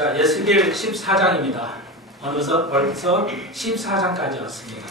자, 에스겔 14장입니다. 어느덧 벌써 14장까지 왔습니다.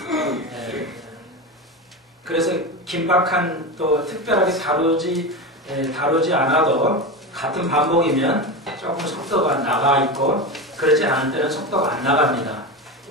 그래서 긴박한 또 특별하게 다루지 않아도 같은 반복이면 조금 속도가 나가 있고 그렇지 않을 때는 속도가 안 나갑니다.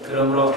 그러므로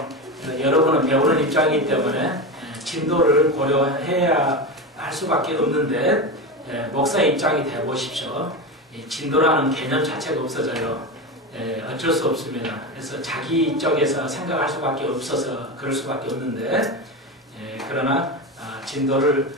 여러분은 배우는 입장이기 때문에 진도를 고려해야 할 수밖에 없는데 목사의 입장이 되어보십시오. 진도라는 개념 자체가 없어져요. 어쩔 수 없습니다. 그래서 자기 쪽에서 생각할 수밖에 없어서 그럴 수밖에 없는데 그러나 진도를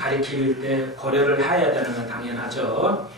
가리킬 때 고려를 해야 되는 건 당연하죠.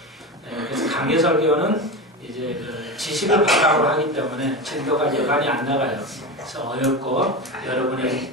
그래서 강해설교는 이제 지식을 바탕으로 하기 때문에 진도가 여간이 안 나가요. 그래서 어렵고 여러분의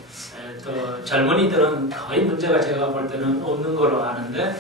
또 젊은이들은 거의 문제가 제가 볼 때는 없는 걸로 아는데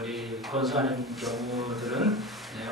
우리 권수하는 경우들은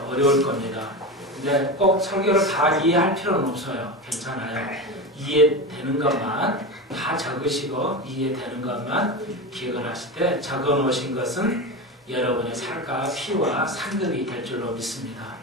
어려울 겁니다. 근데 꼭 설교를 다 이해할 필요는 없어요. 괜찮아요. 이해되는 것만 다 적으시고 이해되는 것만 기억을 하실 때 적어 놓으신 것은 여러분의 살과 피와 상급이 될 줄로 믿습니다.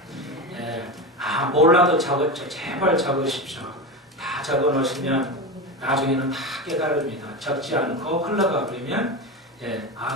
몰라도 적었죠. 제발 적으십시오. 다 적어 놓으시면 나중에는 다 깨달습니다. 적지 않고 흘러가 버리면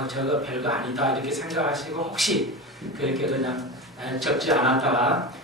저거 별거 아니다 이렇게 생각하시고 혹시 그렇게 그냥 적지 않았다가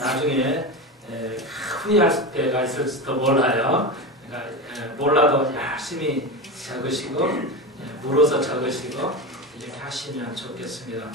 나중에 후회할 때가 있을지도 몰라요. 그러니까 몰라도 열심히 적으시고 물어서 적으시고 이렇게 하시면 좋겠습니다.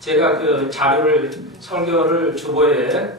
제가 그 자료를 설교를 주보에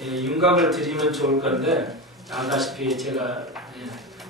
윤곽을 드리면 좋을 건데 알다시피 제가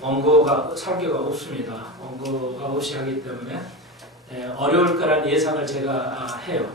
원고가 설교가 없습니다. 원고가 없이 하기 때문에 어려울 거란 예상을 제가 해요.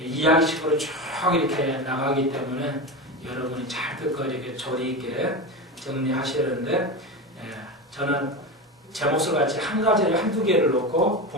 이야기식으로 쭉 이렇게 나가기 때문에 여러분이 잘 듣고 이렇게 조리 있게 정리하시는데 저는 제 몫을 같이 한 가지를 한두 개를 놓고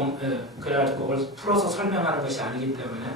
그래가지고 그걸 풀어서 설명하는 것이 아니기 때문에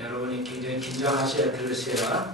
여러분이 굉장히 긴장하셔야 들으셔야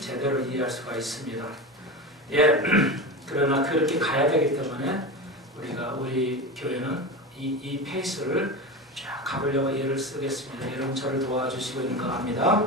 제대로 이해할 수가 있습니다. 그러나 그렇게 가야 되기 때문에 우리 교회는 이 페이스를 쫙 가보려고 애를 쓰겠습니다. 여러분 저를 도와주시고 있는 거 합니다.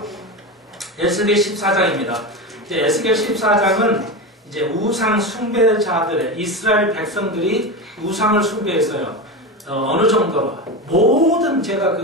에스겔 14장입니다. 이제 에스겔 14장은 이제 우상 숭배자들의 이스라엘 백성들이 우상을 숭배했어요. 어느 정도로 모든 제가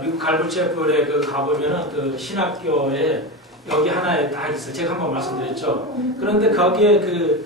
미국 갈부체플에 가보면은 그 신학교에 여기 하나에 다 있어요. 제가 한번 말씀드렸죠. 그런데 거기에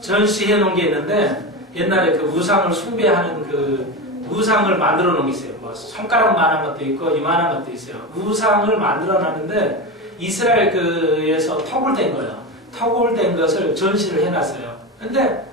전시해 놓은 게 있는데 옛날에 그 우상을 숭배하는 우상을 만들어 놓은 게 있어요. 뭐 손가락만한 것도 있고 이만한 것도 있어요. 우상을 만들어 놨는데 이스라엘에서 턱을 거예요. 턱을 댄 것을 전시를 해놨어요. 근데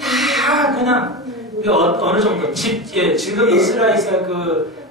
다 그냥 어느 정도 지금 이스라엘에서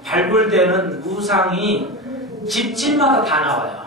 발굴되는 우상이 집집마다 다 나와요.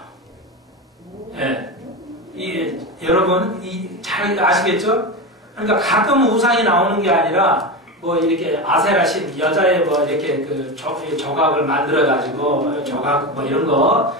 여러분 잘 아시겠죠? 그러니까 가끔 우상이 나오는 게 아니라 뭐 이렇게 아세라신 여자의 뭐 이렇게 조각을 만들어 가지고 조각 뭐 이런 거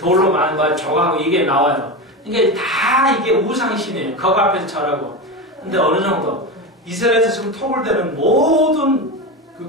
돌로 만든 조각하고 이게 나와요. 그러니까 다 이게 우상신이에요. 거기 앞에서 절하고. 근데 어느 정도 이스라엘에서 지금 톡을 대는 모든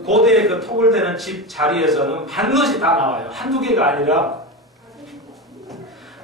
고대의 톡을 대는 집 자리에서는 반드시 다 나와요. 한두 개가 아니라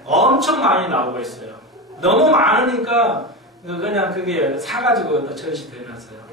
엄청 많이 나오고 있어요. 너무 많으니까 그냥 그게 사가지고 또 전시돼 놨어요.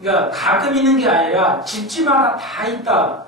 그러니까 가끔 있는 게 아니라 집집마다 다 있다.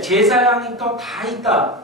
제사장이 또 다 있다.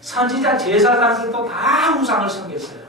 선지자 제사장들도 다 우상을 섬겼어요.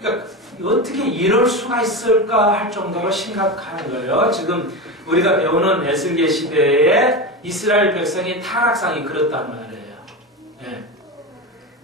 그러니까 어떻게 이럴 수가 있을까 할 정도로 심각한 거예요. 지금 우리가 배우는 에스겔 시대에 이스라엘 백성의 타락상이 그렇단 말이에요.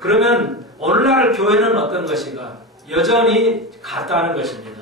그러면 오늘날 교회는 어떤 것인가? 여전히 같다는 것입니다.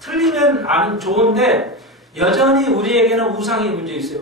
틀리면 안 좋은데 여전히 우리에게는 우상의 문제 있어요.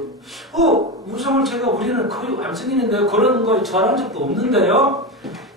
우상을 우리는 거의 안 섬기는데요. 그런 거 전한 적도 없는데요.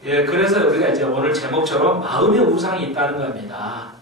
그래서 우리가 이제 오늘 제목처럼 마음의 우상이 있다는 겁니다.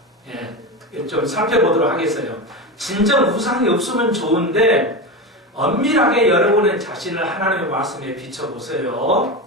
좀 살펴보도록 하겠어요. 진정 우상이 없으면 좋은데 엄밀하게 여러분의 자신을 하나님의 말씀에 비춰보세요.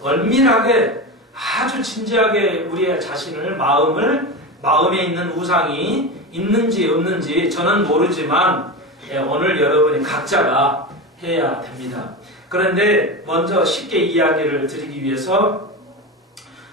엄밀하게 아주 진지하게 우리의 자신을 마음에 있는 우상이 있는지 없는지 저는 모르지만 오늘 여러분이 각자가 해야 됩니다. 그런데 먼저 쉽게 이야기를 드리기 위해서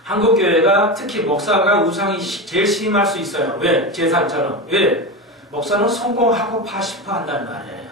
한국교회가 특히 목사가 우상이 제일 심할 수 있어요. 왜? 제사처럼. 왜? 목사는 성공하고 싶어 한다는 말이에요.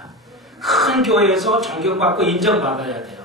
큰 교회에서 존경받고 인정받아야 돼요.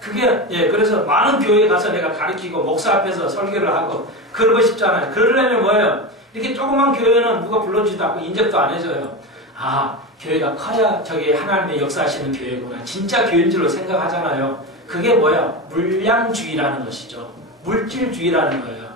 그게, 그래서 많은 교회에 가서 내가 가르치고 목사 앞에서 설교를 하고 그러고 싶잖아요. 그러려면 뭐예요? 이렇게 조그만 교회는 누가 불러주지도 않고 인정도 안 해줘요. 아, 교회가 커야 저게 하나님의 역사하시는 교회구나. 진짜 교회인 줄로 생각하잖아요. 그게 뭐야? 물량주의라는 것이죠. 물질주의라는 거예요.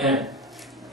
예.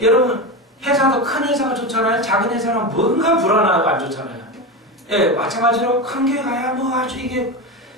여러분, 회사도 큰 회사가 좋잖아요. 작은 회사는 뭔가 불안하고 안 좋잖아요. 예, 마찬가지로 큰 교회 가야 뭐 아주 이게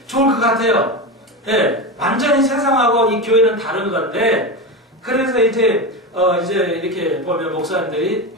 좋을 것 같아요. 예, 완전히 세상하고 이 교회는 다른 건데, 그래서 이제 이렇게 보면 목사님들이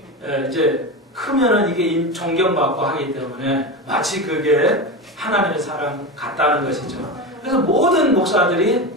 이제 크면은 이게 존경받고 하기 때문에 마치 그게 하나님의 사랑 같다는 것이죠. 그래서 모든 목사들이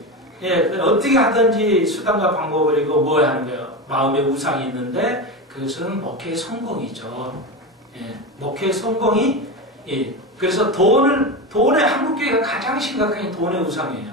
어떻게 하든지 수단과 방법을 이거 뭐 하는 거예요? 마음에 우상이 있는데 그것은 목회의 성공이죠. 목회의 성공이 그래서 돈의 한국교회가 가장 심각한 게 돈의 우상이에요.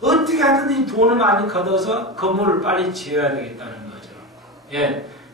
어떻게 하든지 돈을 많이 걷어서 건물을 빨리 지어야 되겠다는 거죠.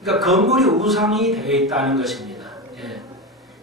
그러니까 건물이 우상이 되어 있다는 것입니다.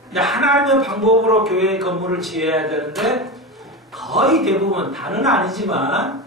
근데 하나님의 방법으로 교회의 건물을 지어야 되는데 거의 대부분 다는 아니지만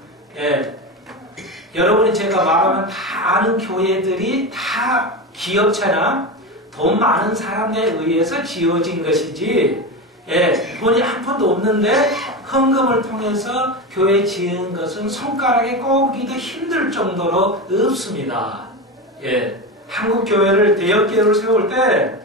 여러분이 제가 말하면 다 아는 교회들이 다 기업체나 돈 많은 사람에 의해서 지어진 것이지 돈이 한 푼도 없는데 헌금을 통해서 교회 지은 것은 손가락에 꼽기도 힘들 정도로 없습니다. 한국 교회를 대역교회를 세울 때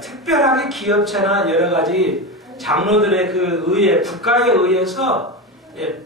특별하게 기업체나 여러 가지 장로들의 그 의회, 국가에 의해서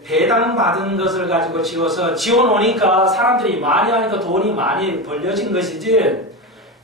배당받은 것을 가지고 지어서 지원 오니까 사람들이 많이 하니까 돈이 많이 벌려진 것이지,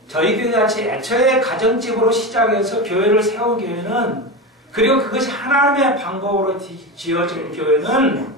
저희 교회같이 애초에 가정집으로 시작해서 교회를 세운 교회는, 그리고 그것이 하나님의 방법으로 지어진 교회는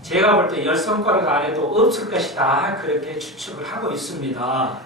제가 볼 때 10손가락 안에도 없을 것이다, 그렇게 추측을 하고 있습니다.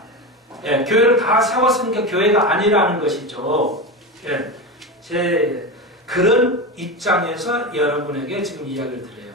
교회를 다 세웠으니까 교회가 아니라는 것이죠. 제 그런 입장에서 여러분에게 지금 이야기를 드려요.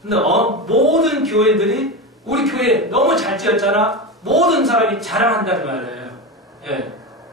근데 모든 교회들이 우리 교회 너무 잘 지었잖아, 모든 사람이 자랑한다는 말이에요.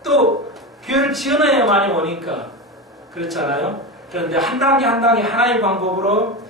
또 교회를 지어놔야만이 오니까 그렇잖아요. 그런데 한 단계 한 단계 하나의 방법으로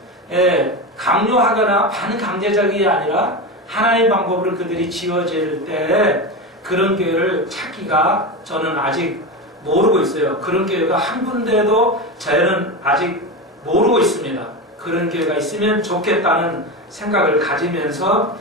강요하거나 반강제적이 아니라 하나의 방법으로 그들이 지어질 때 그런 교회를 찾기가 저는 아직 모르고 있어요. 그런 교회가 한 군데도 저는 아직 모르고 있습니다. 그런 교회가 있으면 좋겠다는 생각을 가지면서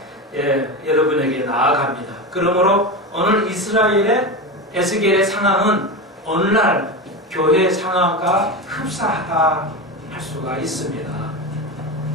여러분에게 나아갑니다. 그러므로 오늘 이스라엘의 에스겔의 상황은 오늘날 교회 상황과 흡사하다 할 수가 있습니다.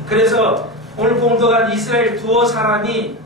그래서 오늘 공독한 이스라엘 두어 사람이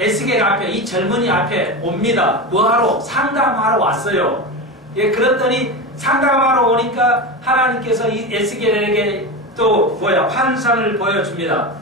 에스겔 앞에, 이 젊은이 앞에 옵니다. 뭐하러? 상담하러 왔어요. 그랬더니 상담하러 오니까 하나님께서 이 에스겔에게 또 환상을 보여줍니다.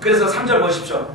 그래서 3절 보십시오.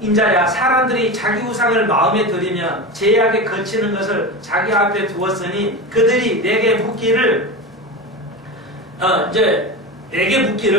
인자야, 사람들이 자기 우상을 마음에 들이며 제약에 거치는 것을 자기 앞에 두었으니 그들이 내게 묻기를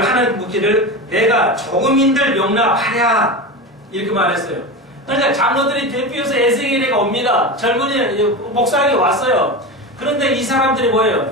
하나님 묻기를 내가 조금인들 용납하랴, 이렇게 말했어요. 그러니까 장로들이 대피해서 에스겔에게 옵니다. 젊은이 목사에게 왔어요. 그런데 이 사람들이 뭐예요?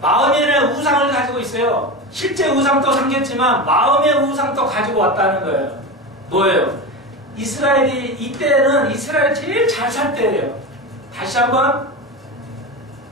마음에는 우상을 가지고 있어요. 실제 우상도 생겼지만 마음의 우상도 가지고 왔다는 거예요. 뭐예요? 이스라엘이, 이때는 이스라엘이 제일 잘 살 때예요. 다시 한번,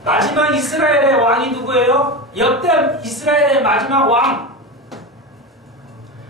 마지막 이스라엘의 왕이 누구예요? 역대 이스라엘의 마지막 왕.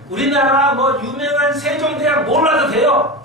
우리나라 유명한 세종대왕 몰라도 돼요.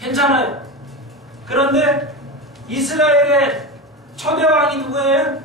괜찮아요. 그런데 이스라엘의 초대왕이 누구예요?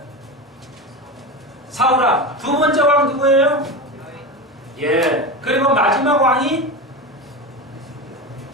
사울왕. 두 번째 왕 누구예요? 그리고 마지막 왕이,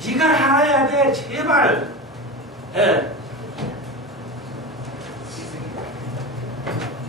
이걸 알아야 돼, 제발.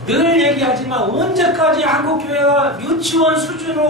늘 얘기하지만 언제까지 한국교회가 유치원 수준으로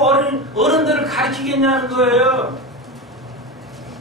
어른들을 가르치겠냐는 거예요.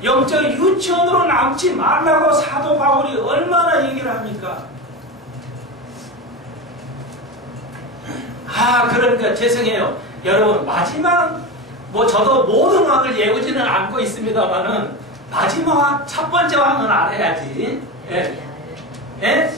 영적 유치원으로 남지 말라고 사도 바울이 얼마나 얘기를 합니까? 그러니까 죄송해요. 여러분, 마지막, 저도 모든 왕을 예우지는 않고 있습니다만은, 마지막 첫 번째 왕은 알아야지. 예. 예?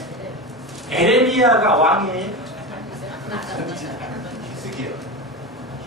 에레미야가 왕이에요.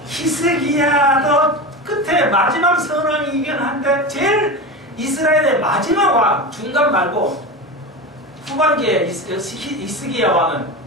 히스기야도 끝에 마지막 선왕이긴 한데, 제일 이스라엘의 마지막 왕, 중간 말고, 후반기에 히스기야 왕은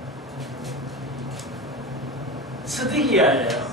스디기야예요.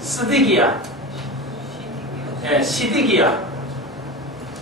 스디기야. 예, 시디기야.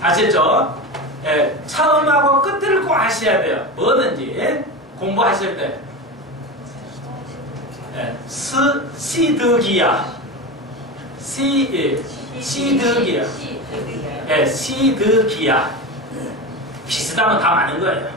아셨죠? 예, 처음하고 끝을 꼭 아셔야 돼요. 뭐든지 공부하실 때. 예, 시드기야. 시드기야. 예, 시드기야. 비슷하면 다 맞는 거예요.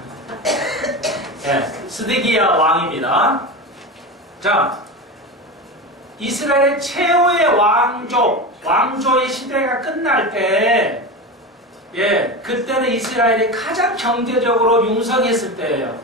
예, 스디기야 왕입니다. 자, 이스라엘의 최후의 왕조의 시대가 끝날 때, 예, 그때는 이스라엘이 가장 경제적으로 융성했을 때예요.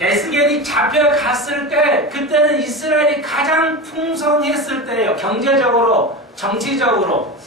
에스겔이 잡혀갔을 때, 그때는 이스라엘이 가장 풍성했을 때예요. 경제적으로, 정치적으로.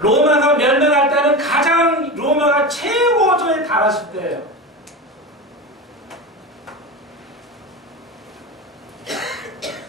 로마가 멸망할 때는 가장 로마가 최고조에 달했을 때예요.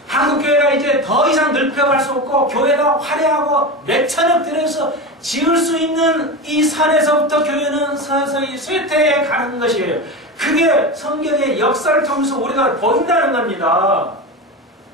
한국교회가 이제 더 이상 넓혀갈 수 없고 교회가 화려하고 몇천억 들여서 지을 수 있는 이 산에서부터 교회는 서서히 쇠퇴해 가는 것이에요. 그게 성경의 역사를 통해서 우리가 보인다는 겁니다.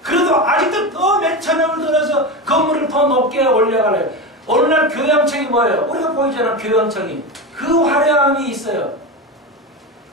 그래도 아직도 더 몇천억을 들여서 건물을 더 높게 올려가래요. 오늘날 교양청이 뭐예요? 우리가 보이잖아, 교양청이. 그 화려함이 있어요.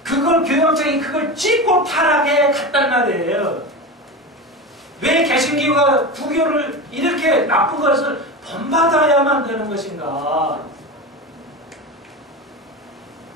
교양청이 그걸 찢고 타락해 갔단 말이에요. 왜 개신교가 부교를 이렇게 나쁜 것을 본받아야만 되는 것인가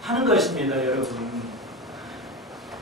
하는 것입니다, 여러분.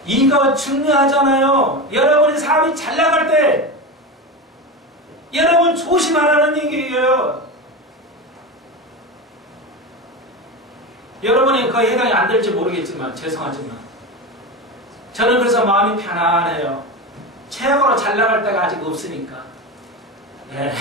이거 중요하잖아요. 여러분의 삶이 잘 나갈 때 여러분 조심하라는 얘기예요. 여러분이 거의 해당이 안 될지 모르겠지만 죄송하지만 저는 그래서 마음이 편안해요. 최고로 잘 나갈 때가 아직 없으니까. 예.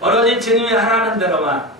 오로지 주님이 하라는 대로만.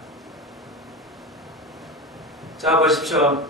자, 보십시오.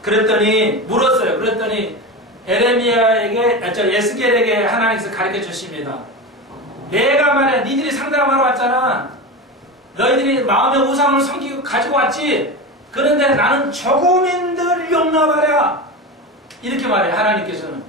그랬더니 물었어요. 그랬더니 에스겔에게 하나님께서 가르쳐 주십니다. 내가 말해, 니들이 상담하러 왔잖아. 너희들이 마음의 우상을 섬기고 가지고 왔지. 그런데 나는 조금인들 용납하랴. 이렇게 말해요, 하나님께서는.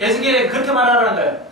에스겔에 그렇게 말하라는 거예요.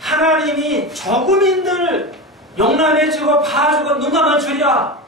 하나님이 조금인들 용납해주고 봐주고 눈 감아주랴.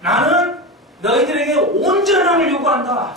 나는 너희들에게 온전함을 요구한다.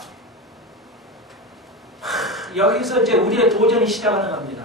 여기서 이제 우리의 도전이 시작하는 겁니다.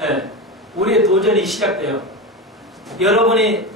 예, 우리의 도전이 시작돼요. 여러분이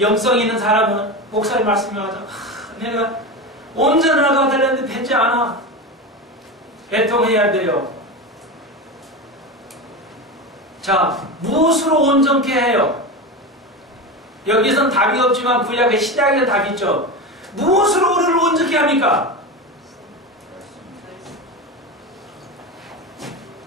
영성 있는 사람은 목사님 말씀이 맞아. 내가 온전하가 되려는데 되지 않아. 애통해야 돼요. 자, 무엇으로 온전케 해요? 여기선 답이 없지만 구약의 시작에 답이 있죠. 무엇으로 우리를 온전케 합니까?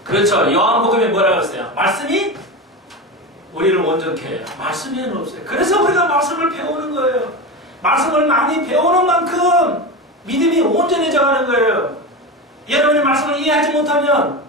그렇죠. 요한복음에 뭐라고 했어요? 말씀이 우리를 온전케 해요. 말씀에는 없어요. 그래서 우리가 말씀을 배우는 거예요. 말씀을 많이 배우는 만큼 믿음이 온전해져 가는 거예요. 여러분이 말씀을 이해하지 못하면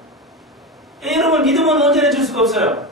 여러분 믿음은 온전해질 수가 없어요.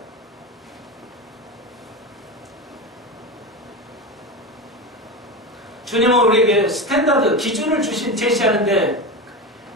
주님은 우리에게 스탠다드, 기준을 제시하는데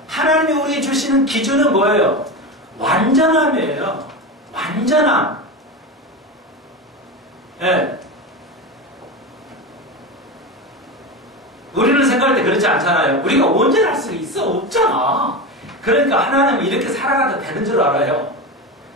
하나님이 우리에게 주시는 기준은 뭐예요? 완전함이에요. 완전함. 예. 우리는 생각할 때 그렇지 않잖아요. 우리가 온전할 수 있어? 없잖아. 그러니까 하나님은 이렇게 살아가도 되는 줄 알아요.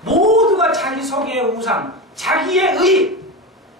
모두가 자기 속의 우상, 자기의 의,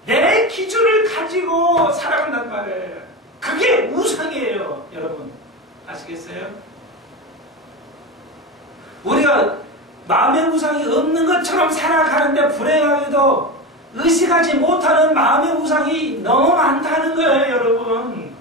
내 기준을 가지고 살아간단 말이에요. 그게 우상이에요, 여러분. 아시겠어요? 우리가 마음의 우상이 없는 것처럼 살아가는데 불행하게도 의식하지 못하는 마음의 우상이 너무 많다는 거예요, 여러분.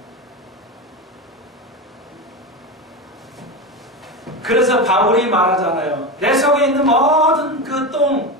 그래서 바울이 말하잖아요. 내 속에 있는 모든 그 똥,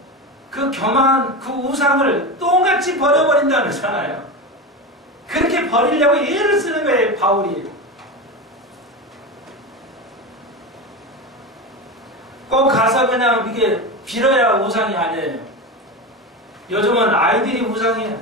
그 교만, 그 우상을 똥같이 버려버린다 그러잖아요. 그렇게 버리려고 예를 쓰는 거예요, 바울이. 꼭 가서 그냥 이게 빌어야 우상이 아니에요. 요즘은 아이들이 우상이에요.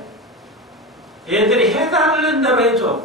애들이 해달라는 대로 해줘.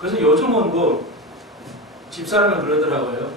그래서 요즘은 뭐 집사람은 그러더라고요.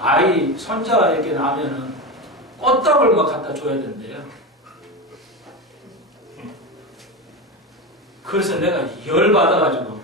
아이 손자 이렇게 나면은 꽃다발 막 갖다 줘야 된대요. 그래서 내가 열 받아가지고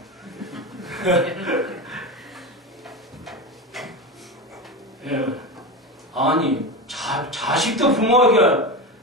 예. 아니 자식도 부모에게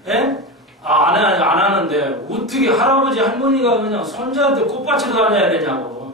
예? 안 하는데 어떻게 할아버지 할머니가 그냥 손자한테 꽃받치러 다녀야 되냐고.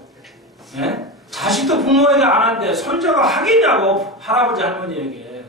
예? 자식도 부모에게 안 하는데 손자가 하겠냐고 할아버지 할머니에게.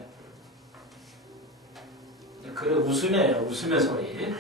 그래 웃음이에요. 웃음의 소리.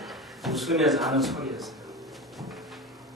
웃으면서 하는 소리였어요.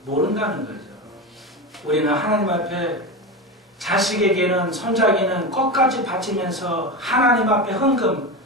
모른다는 거죠. 우리는 하나님 앞에 자식에게는 손자에게는 꽃까지 바치면서 하나님 앞에 헌금,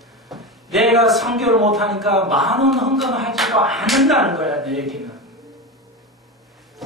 내가 선교를 못하니까 많은 헌금을 하지도 않는다는 거야. 내에게는.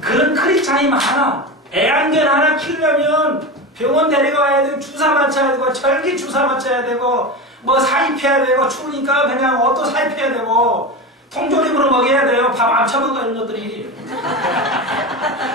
그런 크리스찬이 많아. 애완견 하나 키우려면 병원 데려가야 되고 주사 맞춰야 되고 절기 주사 맞춰야 되고 뭐 사입해야 되고 추우니까 그냥 옷도 사입해야 되고 통조림으로 먹여야 돼요. 밥 안 처먹어 이런 것들이.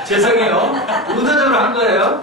죄송해요. 의도적으로 한 거예요.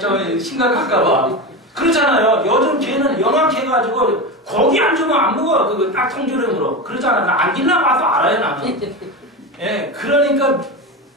좀 심각할까봐. 그렇잖아요. 요즘 걔는 영악해가지고 고기 안 주면 안 먹어. 그거 딱 통조림으로. 그러잖아. 나 안길라 봐도 알아요, 나는. 예, 그러니까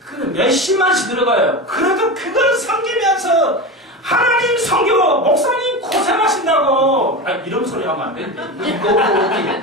그 몇십만씩 들어가요. 그래도 그걸 섬기면서 하나님 섬겨 목사님 고생하신다고. 아, 이런 소리 하면 안 되는데. 이거 어떻게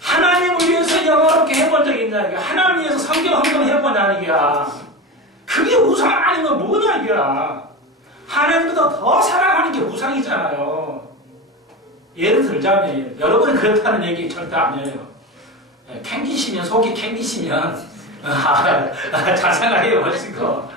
하나님을 위해서 영화롭게 해본 적이 있냐 이게. 하나님 위해서 섬겨 헌금 해보냐 이게야. 그게 우상 아니면 뭐냐 이게야. 하나님보다 더 사랑하는 게 우상이잖아요. 예를 들자면 여러분이 그렇다는 얘기 절대 아니에요. 캥기시면 속이 캥기시면 자상하게 멋지고.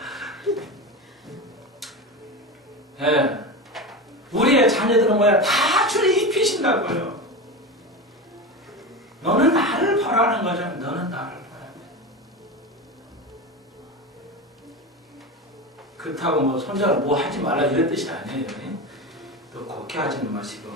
예. 우리의 자녀들은 뭐야? 다 주님 입히신다고요. 너는 나를 보라는 거죠. 너는 나를 보라. 그렇다고 뭐 손자가 뭐 하지 말라 이런 뜻이 아니에요. 또 그렇게 하지는 마시고.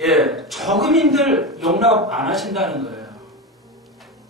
예, 조금인들 용납 안 하신다는 거예요.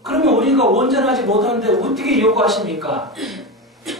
그러면 우리가 온전하지 못하는데 어떻게 요구하십니까?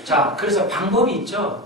자, 그래서 방법이 있죠.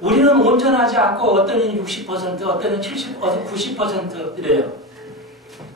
우리는 온전하지 않고 어떤 이는 60%, 어떤 이는 70%, 어떤 90% 이래요.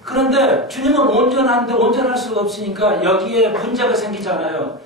그런데 주님은 온전한데 온전할 수가 없으니까 여기에 문제가 생기잖아요.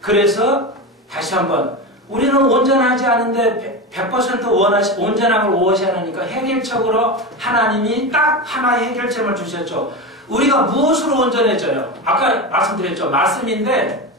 그래서 다시 한번 우리는 온전하지 않은데 100% 온전함을 원하시니까 해결책으로 하나님이 딱 하나의 해결책을 주셨죠. 우리가 무엇으로 온전해져요? 아까 말씀드렸죠. 말씀인데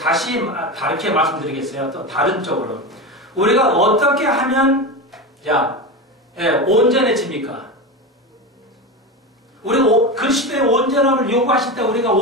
다시 다르게 말씀드리겠어요. 또 다른 쪽으로. 우리가 어떻게 하면 온전해집니까? 우리가 그리스도의 온전함을 요구하실 때 우리가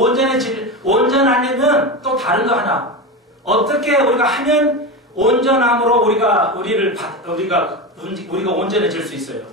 온전하려면 또 다른 거 하나. 어떻게 우리가 하면 온전함으로 우리가 온전해질 수 있어요?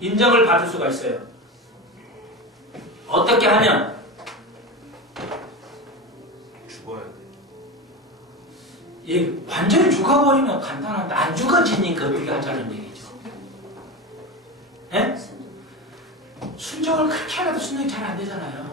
인정을 받을 수가 있어요. 어떻게 하면? 죽어야 돼. 예, 완전히 죽어버리면 간단한데 안 죽어지니까 어떻게 하자는 얘기죠. 예? 순종을 그렇게 하려도 순종이 잘 안 되잖아요.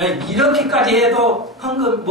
예, 이렇게까지 해도 헌금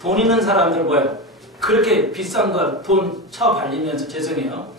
돈 있는 사람들 뭐예요? 그렇게 비싼 거 돈 쳐발리면서 죄송해요.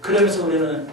그러면서 우리는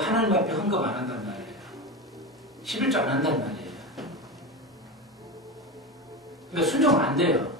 하나님 앞에 헌금 안 한단 말이에요. 11조 안 한단 말이에요. 그러니까 순종 안 돼요.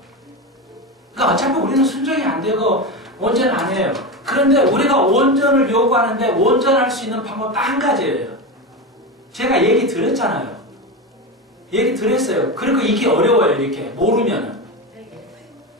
그러니까 어차피 우리는 순종이 안 되고 온전 안 해요. 그런데 우리가 온전을 요구하는데 온전할 수 있는 방법 딱 한 가지예요. 제가 얘기 드렸잖아요. 얘기 드렸어요. 그리고 이게 어려워요. 이렇게 모르면은.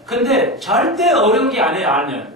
근데 절대 어려운 게 아니에요. 알면.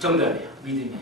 정답이에요. 믿음이에요.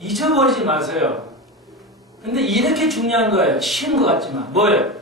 잊어버리지 마세요. 근데 이렇게 중요한 거예요. 쉬운 것 같지만. 뭐예요?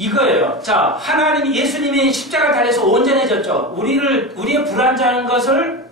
이거예요. 자, 하나님, 예수님이 십자가 달려서 온전해졌죠. 우리의 불완전한 것을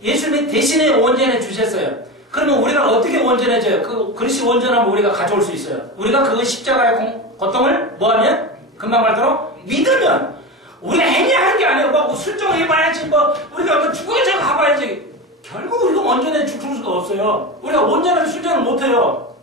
예수님이 대신에 온전해 주셨어요. 그러면 우리가 어떻게 온전해져요? 그릇이 온전하면 우리가 가져올 수 있어요. 우리가 그 십자가의 고통을 뭐하면? 금방 말대로 믿으면. 우리가 행위하는 게 아니에요. 뭐 순종해봐야지, 우리가 죽어져 가봐야지. 결국 우리가 온전해 죽을 수가 없어요. 우리가 온전하게 순종을 못해요.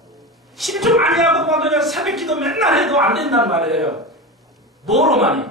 10조 많이 하고 막 그냥 새벽기도 맨날 해도 안 된단 말이에요. 뭐로만이?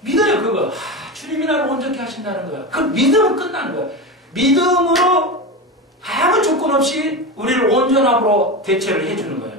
믿어요, 그거. 주님이 나를 온전케 하신다는 거야. 그 믿음은 끝나는 거야. 믿음으로 아무 조건 없이 우리를 온전함으로 대체를 해주는 거예요.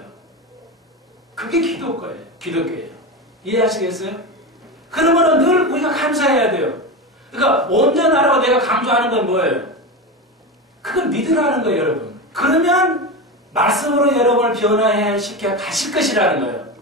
그게 기독교예요. 기독교예요. 이해하시겠어요? 그러면 늘 우리가 감사해야 돼요. 그러니까 온전하라고 내가 강조하는 건 뭐예요? 그걸 믿으라는 거예요, 여러분. 그러면 말씀으로 여러분을 변화시켜 가실 것이라는 거예요.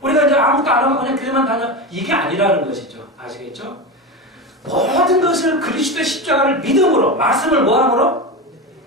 우리가 이제 아무것도 안 하고 그냥 교회만 다녀. 이게 아니라는 것이죠. 아시겠죠? 모든 것을 그리스도의 십자가를 믿음으로, 말씀을 뭐함으로?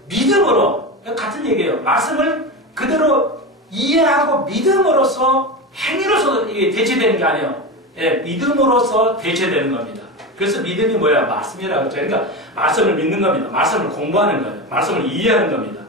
믿음으로. 같은 얘기예요. 말씀을 그대로 이해하고 믿음으로써 행위로서 이게 대체되는 게 아니에요. 예, 믿음으로써 대체되는 겁니다. 그래서 믿음이 뭐야? 말씀이라고 했죠. 그러니까 말씀을 믿는 겁니다. 말씀을 공부하는 거예요. 말씀을 이해하는 겁니다.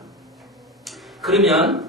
그러면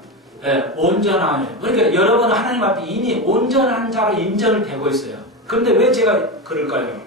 온전하네요. 그러니까 여러분은 하나님 앞에 이미 온전한 자로 인정을 되고 있어요. 그런데 왜 제가 그럴까요?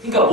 그러니까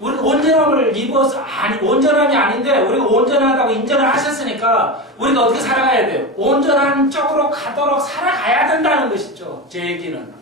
우리가 온전함을 입어서, 온전함이 아닌데, 우리가 온전하다고 인정을 하셨으니까, 우리가 어떻게 살아가야 돼요? 온전한 쪽으로 가도록 살아가야 된다는 것이죠. 제 얘기는.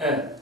예.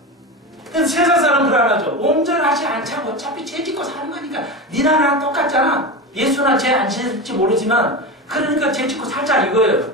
근데 세상 사람은 불안하죠. 온전하지 않자고 어차피 죄 짓고 사는 거니까, 니나 나랑 똑같잖아. 예수나 죄 안 짓을지 모르지만, 그러니까 죄 짓고 살자 이거예요.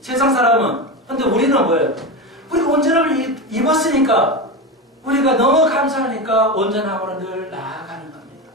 세상 사람은. 근데 우리는 뭐예요? 우리가 온전함을 입었으니까, 우리가 너무 감사하니까 온전함으로 늘 나아가는 겁니다.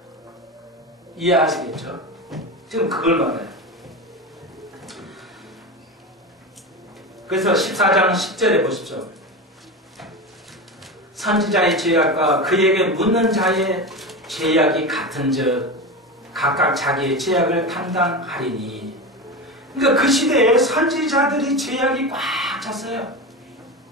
이해하시겠죠? 지금 그걸 말해요. 그래서 14장 10절에 보십시오. 선지자의 죄악과 그에게 묻는 자의 죄악이 같은즉 각각 자기의 죄악을 감당하리니. 그러니까 그 시대에 선지자들이 죄악이 꽉 찼어요.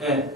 예.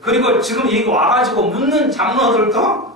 그리고 지금 이거 와가지고 묻는 장로들도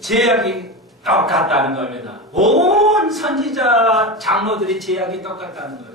죄악이 똑같다는 겁니다. 온 선지자 장로들이 죄악이 똑같다는 거예요.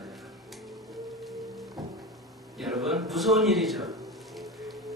여러분, 무서운 일이죠.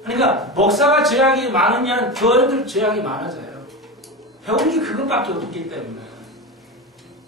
그러니까 목사가 죄악이 많으면 교회들 죄악이 많아져요. 배운 게 그것밖에 없기 때문에.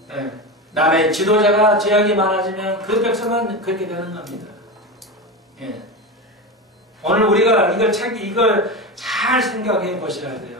네. 남의 지도자가 죄악이 많아지면 그 백성은 그렇게 되는 겁니다. 예. 오늘 우리가 이걸 잘 생각해 보셔야 돼요.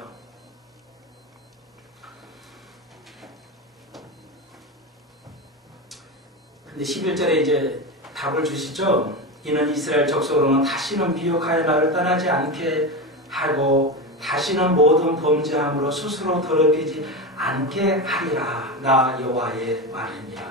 근데 11절에 이제 답을 주시죠. 이는 이스라엘 족속으로는 다시는 미혹하여 나를 떠나지 않게 하고 다시는 모든 범죄함으로 스스로 더럽히지 않게 하리라. 나 여호와의 말이니라.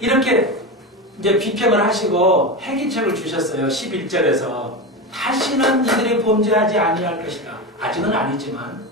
이렇게 이제 비평을 하시고 해결책을 주셨어요. 11절에서. 다시는 이들이 범죄하지 아니할 것이다. 아직은 아니지만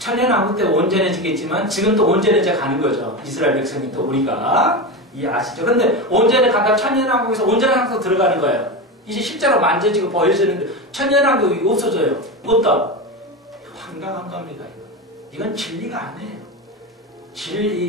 천년왕국 때 온전해지겠지만 지금도 온전해져 가는 거죠. 이스라엘 백성이 또 우리가 아시죠? 근데 온전해 가다 천년왕국에서 온전한 왕국 들어가는 거예요. 이제 실제로 만져지고 보여지는데 천년왕국이 없어져요. 없다. 황당한 겁니다. 이건 진리가 아니에요.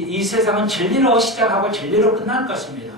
이 세상은 진리로 시작하고 진리로 끝날 것입니다.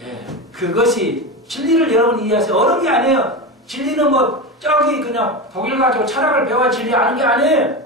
예, 그것이 진리를 여러분 이해하세요. 어려운 게 아니에요. 진리는 저기 그냥 독일 가지고 철학을 배워 진리 아는 게 아니에요.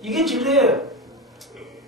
이게 진리예요.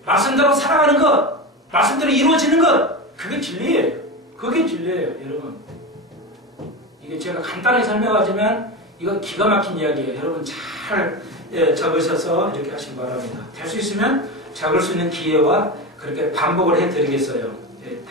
말씀대로 살아가는 것, 말씀대로 이루어지는 것, 그게 진리예요. 그게 진리예요, 여러분. 이게 제가 간단하게 설명하지만 이건 기가 막힌 이야기예요. 여러분 잘 적으셔서 이렇게 하시기 바랍니다. 될 수 있으면 적을 수 있는 기회와 그렇게 반복을 해드리겠어요.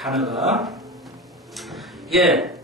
단어가. 예.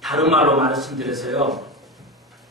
다른 말로 말씀드려서요.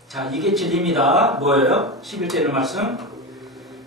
자, 이게 진리입니다. 뭐예요? 11절의 말씀.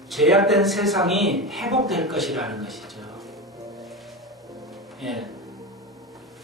죄악된 세상이 회복될 것이라는 것이죠. 예.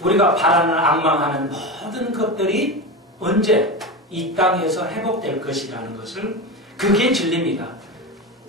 우리가 바라는 악망하는 모든 것들이 언제 이 땅에서 회복될 것이라는 것을, 그게 진리입니다.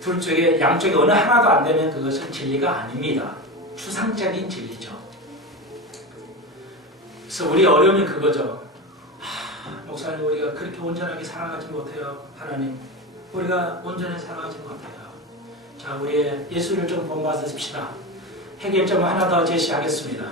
둘 중에 양쪽에 어느 하나도 안 되면 그것은 진리가 아닙니다. 추상적인 진리죠. 그래서 우리 어려움이 그거죠. 목사님, 우리가 그렇게 온전하게 살아가지 못해요. 하나님, 우리가 온전히 살아가지 못해요. 자, 우리의 예수를 좀 본받으십시다. 해결점을 하나 더 제시하겠습니다.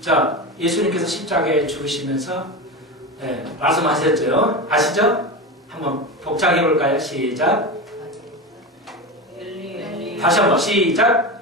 자, 예수님께서 십자가에 죽으시면서 말씀하셨죠. 아시죠? 한번 복장해 볼까요? 시작. 다시 한번 시작.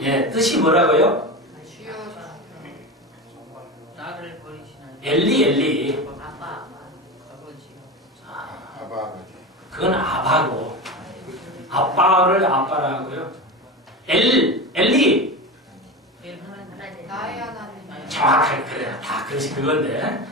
예, 뜻이 뭐라고요? 엘리. 그건 아바고, 아빠를 아빠라고요. 엘리. 나의 하나님. 정확하게 그래요. 다 그것이 그건데,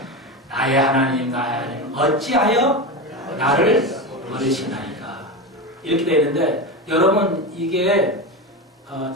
나의 하나님, 나의 하나님, 어찌하여 나를 버리시나이까. 이렇게 되는데, 여러분 이게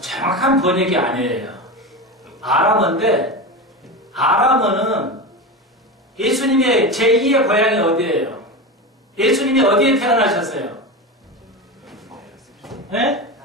정확한 번역이 아니에요. 아람어인데, 아람어는 예수님의 제2의 고향이 어디예요? 예수님이 어디에 태어나셨어요? 네?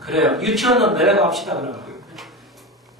그래요. 유치원으로 내려갑시다 그러면.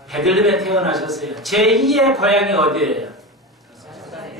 베들레헴에 태어나셨어요. 제2의 고향이 어디예요?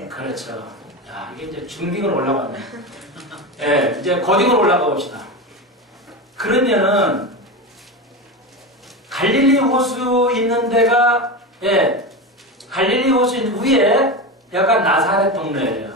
그렇죠. 야, 이게 이제 중딩으로 올라가네. 예, 이제 고딩으로 올라가 봅시다. 그러면은 갈릴리 호수 있는 데가 갈릴리 호수 있는 위에 약간 나사렛 동네예요.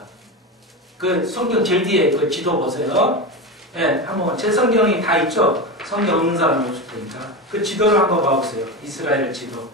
그 성경 제일 뒤에 그 지도 보세요. 한번 제 성경이 다 있죠. 성경 없는 사람이 없을 테니까 그 지도를 한번 봐보세요. 이스라엘 지도.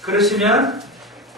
그러시면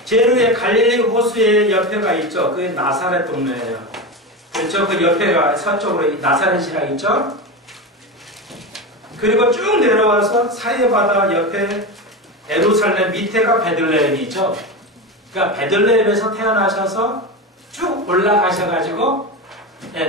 제일 위에 갈릴리 호수의 옆에가 있죠. 그게 나사렛 동네예요. 그렇죠. 그 옆에가 서쪽으로 나사렛이라 있죠. 그리고 쭉 내려와서 사해바다 옆에 예루살렘 밑에가 베들레헴이죠. 그러니까 베들레헴에서 태어나셔서 쭉 올라가셔가지고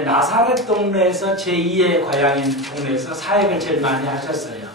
나사렛 동네에서 제2의 고향인 동네에서 사역을 제일 많이 하셨어요.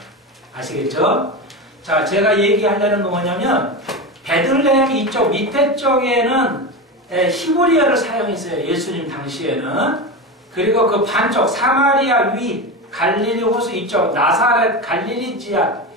아시겠죠? 자, 제가 얘기하려는 건 뭐냐면 베들레헴 이쪽 밑에 쪽에는 히브리어를 사용했어요. 예수님 당시에는. 그리고 그 반쪽 사마리아 위 갈릴리 호수 이쪽 나사렛 갈릴리 지역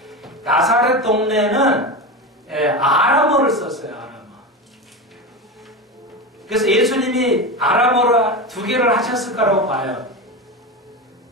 나사렛 동네는 아람어를 썼어요. 아람어. 그래서 예수님이 아람어로 두 개를 하셨을 거라고 봐요.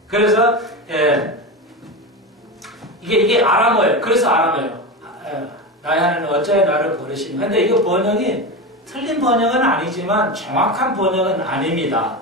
그래서 이게 아람어예요. 그래서 아람어예요. 나의 하나님 어찌하여 나를 버리시니. 근데 이거 번역이 틀린 번역은 아니지만 정확한 번역은 아닙니다.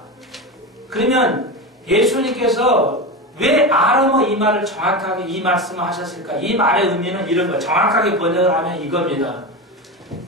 그러면 예수님께서 왜 아람어 이 말을 정확하게 이 말씀을 하셨을까? 이 말의 의미는 이런 거. 정확하게 번역을 하면 이겁니다.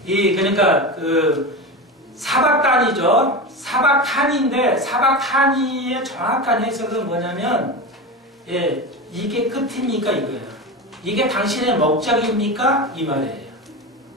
그러니까 사박단이죠. 사박탄인데 사박탄이의 정확한 해석은 뭐냐면 이게 끝입니까 이거예요. 이게 당신의 목적입니까? 이 말이에요.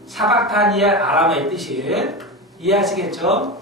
사박탄이의 아람어의 뜻이 이해하시겠죠?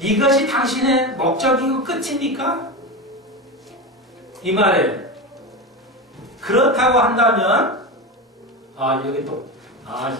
이것이 당신의 목적이고 끝입니까? 이 말이에요. 그렇다고 한다면 여기 또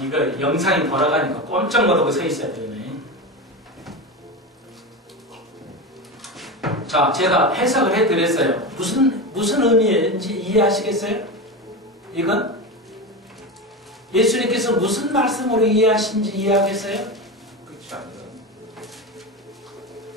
이거 영상이 돌아가니까 꼼짝 못하고 서 있어야 되네. 자, 제가 해석을 해드렸어요. 무슨 의미인지 이해하시겠어요? 이건 예수님께서 무슨 말씀으로 이해하신지 이해하겠어요? 끝이 아니라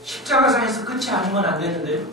십자가상에서 끝이 아니면 안 되는데요.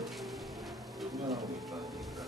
투명하고 있다는 얘기가.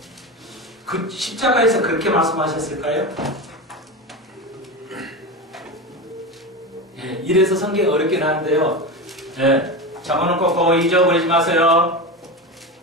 그 십자가에서 그렇게 말씀하셨을까요? 이래서 성경이 어렵긴 한데요. 적어놓고 그거 잊어버리지 마세요.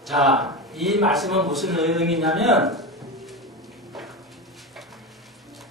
자, 이 말씀은 무슨 의미냐면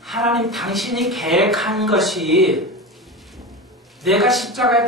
하나님 당신이 계획한 것이 내가 십자가에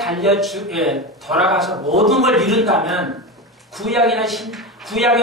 돌아가서 모든 걸 이룬다면 구약에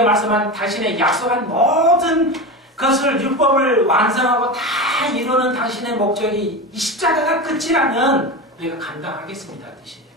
말씀한 당신의 약속한 모든 것을 율법을 완성하고 다 이루는 당신의 목적이 이 십자가가 끝이라면 내가 감당하겠습니다 뜻이에요.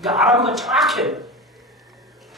그러니까 아람어가 정확해요.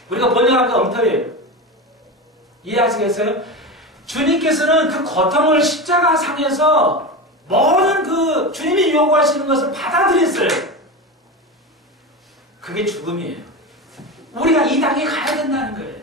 우리가 번역한 게 엉터리예요. 이해하시겠어요? 주님께서는 그 고통을 십자가 상에서 모든 주님이 요구하시는 것을 받아들였어요. 그게 죽음이에요. 우리가 이 단계에 가야 된다는 거예요.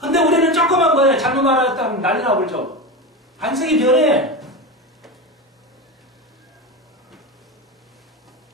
근데 우리는 조그만 거에 잘못 말했다면 난리 나버리죠. 반성이 변해.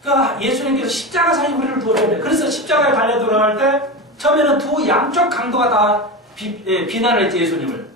그러니까 예수님께서 십자가상에 우리를 도와야 돼. 그래서 십자가에 달려 돌아갈 때 처음에는 두 양쪽 강도가 다 비난을 했지, 예수님을.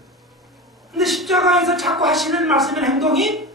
근데 십자가에서 자꾸 하시는 말씀이나 행동이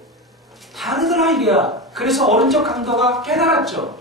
다르더라 이게야. 그래서 오른쪽 강도가 깨달았죠.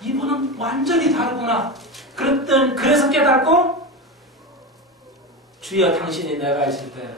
이분은 완전히 다르구나. 그래서 깨닫고 주여 당신이 내가 있을 때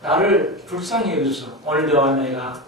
나를 불쌍히 여기소서. 오늘 너와 내가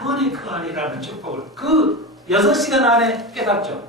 영원히 그 안이라는 축복을 그 6시간 안에 깨닫죠.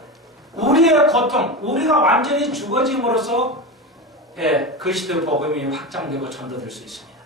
우리의 고통, 우리가 완전히 죽어짐으로써 그리스도의 복음이 확장되고 전도될 수 있습니다.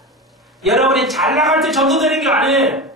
여러분이 잘 나갈 때 전도되는 게 아니에요.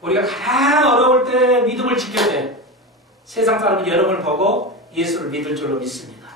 우리가 가장 어려울 때 믿음을 지켜야 돼. 세상 사람은 여러분을 보고 예수를 믿을 줄로 믿습니다.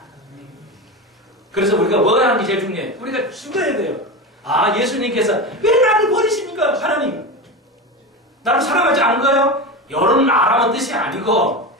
그래서 우리가 뭐가 하는 게 제일 중요해요? 우리가 죽어야 돼요. 아, 예수님께서 왜 나를 버리십니까? 하나님. 나를 사랑하지 않은 거예요? 여러분 알아본 뜻이 아니고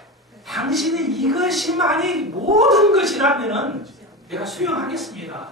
당신이 이것이만이 모든 것이라면은 내가 수용하겠습니다.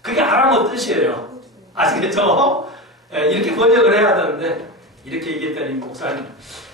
그게 알아본 뜻이에요. 아시겠죠? 이렇게 번역을 해야 되는데 이렇게 얘기했더니 목사님,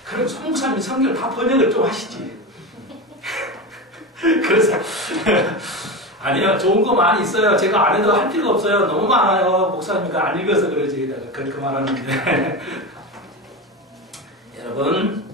그럼 송 목사님 성경을 다 번역을 좀 하시지. 그래서 아니요, 좋은 거 많이 있어요. 제가 안 해도 할 필요가 없어요. 너무 많아요. 목사님이 안 읽어서 그러지. 그렇게 말하는데. 여러분,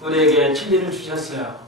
우리에게 진리를 주셨어요.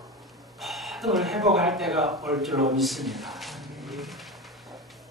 모든 걸 회복할 때가 올 줄로 믿습니다.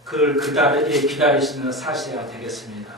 그걸 기다리시는 사시가 되겠습니다.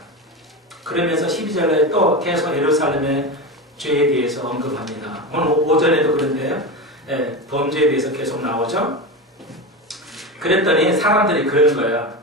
그러면서 12절에 또 계속 예루살렘의 죄에 대해서 언급합니다. 오늘 오전에도 그런데요. 범죄에 대해서 계속 나오죠. 그랬더니 사람들이 그런 거예요.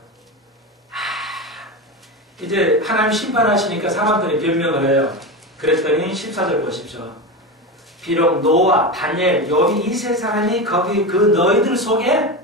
이제 하나님 심판하시니까 사람들이 변명을 해요. 그랬더니 14절 보십시오. 비록 노아, 다니엘, 욥이 이 세 사람이 거기 그 너희들 속에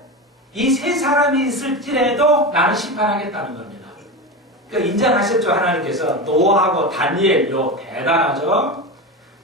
이 세 사람이 있을지라도 나는 심판하겠다는 겁니다. 그러니까 인정하셨죠, 하나님께서. 노아하고 다니엘, 욥 대단하죠.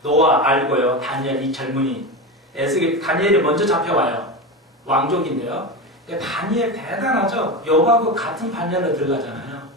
노아 알고요. 다니엘 이 젊은이. 에스겔 다니엘이 먼저 잡혀와요. 왕족인데요. 다니엘 대단하죠. 욥하고 같은 반열로 들어가잖아요.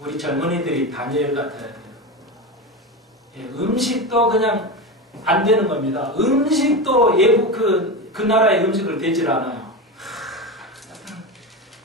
우리 젊은이들이 다니엘 같아야 돼요. 음식도 그냥 안 되는 겁니다. 음식도 그 나라의 음식을 되질 않아요.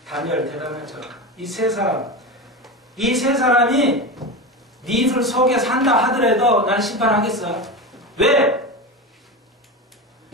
다니엘 대단하죠. 이 세 사람이 니들 속에 산다 하더라도 난 심판하겠어. 왜?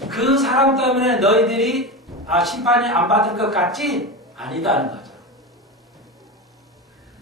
그 사람 때문에 너희들이 심판이 안 받을 것 같지? 아니다는 거죠.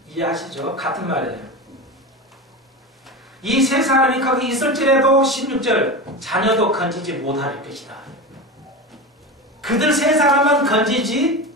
이해하시죠? 같은 말이에요. 이 세 사람이 거기 있을지라도 16절 자녀도 건지지 못할 것이다. 그들 세 사람만 건지지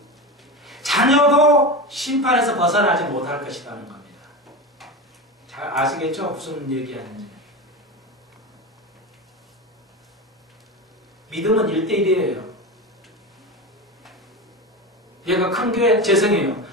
자녀도 심판에서 벗어나지 못할 것이라는 겁니다. 잘 아시겠죠? 무슨 얘기하는지. 믿음은 1대1이에요. 얘가 큰 교회 재성이에요.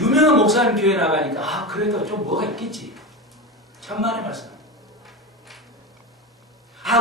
유명한 목사님 교회 나가니까 그래도 좀 뭐가 있겠지. 천만의 말씀.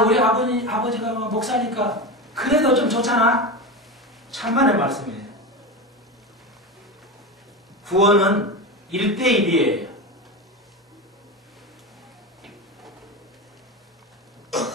우리 아버지가 목사니까 그래도 좀 좋잖아. 천만의 말씀이에요. 구원은 1대1이에요.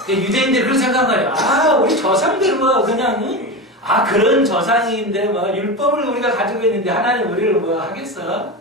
유대인들이 그렇게 생각해요. 우리 조상들 그냥 그런 조상인데 율법을 우리가 가지고 있는데 하나님 우리를 하겠어?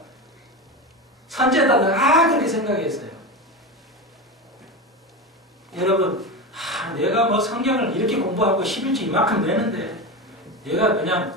선제다들 그렇게 생각했어요. 여러분, 내가 성경을 이렇게 공부하고 11조 이만큼 내는데 내가 그냥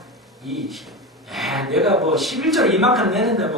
내가 11절 이만큼 내는데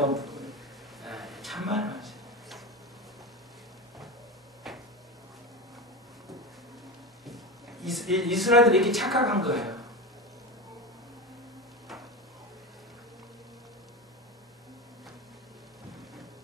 참말 마세요. 이스라엘들이 이렇게 착각한 거예요.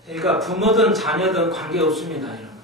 그러니까 부모든 자녀든 관계없습니다. 이런 거.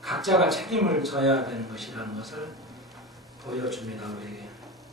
각자가 책임을 져야 되는 것이라는 것을 보여줍니다. 우리에게.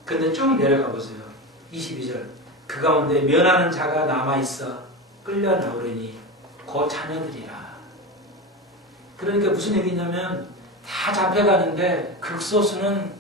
근데 쭉 내려가 보세요. 22절. 그 가운데 면하는 자가 남아있어 끌려 나오려니 곧 자녀들이라. 그러니까 무슨 얘기냐면 다 잡혀가는데 극소수는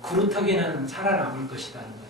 구루터기는 살아남을 것이라는 겁니다.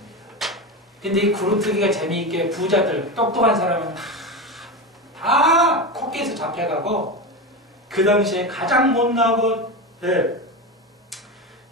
근데 이 구루터기가 재미있게 부자들, 똑똑한 사람은 다 코끼에서 잡혀가고 그 당시에 가장 못나고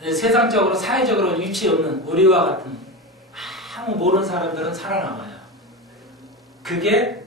세상적으로 사회적으로 위치 없는 우리와 같은 아무 모르는 사람들은 살아남아요. 그게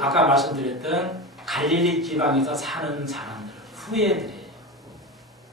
아까 말씀드렸던 갈릴리 지방에서 사는 사람들, 후예들이에요.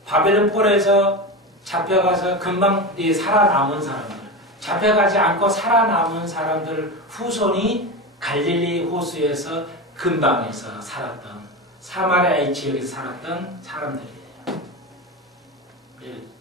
바벨론 폴에서 잡혀가서 금방 살아남은 사람들, 잡혀가지 않고 살아남은 사람들 후손이 갈릴리 호수에서 근방에서 살았던, 사마리아 지역에서 살았던 사람들이에요.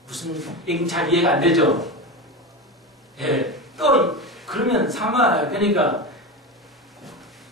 무슨 얘기는 잘 이해가 안 되죠? 또 그러면 그러니까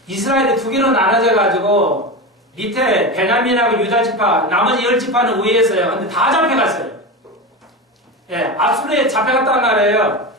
이스라엘이 두 개로 나눠져 가지고 밑에 베냐민하고 유다 지파, 나머지 10지파는 위에 있어요. 근데 다 잡혀갔어요. 아수르에 잡혀갔단 말이에요.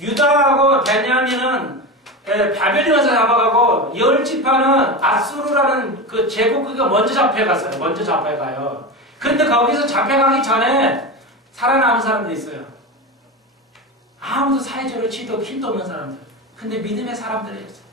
유다하고 베냐민은 바벨론에서 잡아가고 10지파는 아수르라는 그 제국이 먼저 잡혀갔어요. 먼저 잡혀가요. 그런데 거기서 잡혀가기 전에 살아남은 사람들이 있어요. 아무도 사회적으로 지도 힘도 없는 사람들. 근데 믿음의 사람들이었어요.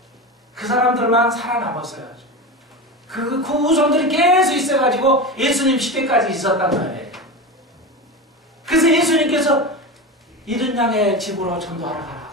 그 사람들만 살아남았어요. 그 후손들이 계속 있어가지고 예수님 시대까지 있었단 말이에요. 그래서 예수님께서 이른 양의 집으로 전도하라 가라.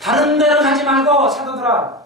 다른 데는 가지 말고 사도들아,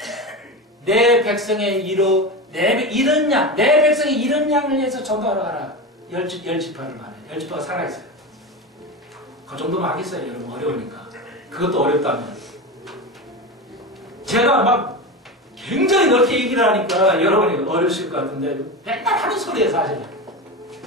내 백성의 이른 양, 내 백성의 이른 양을 위해서 전도하러 가라. 10지파를 말해요. 10지파가 살아있어요. 그 정도만 하겠어요, 여러분. 어려우니까. 그것도 어렵다면. 제가 막 굉장히 넓게 얘기를 하니까 여러분이 어려우실 것 같은데 맨날 하는 소리예요, 사실은.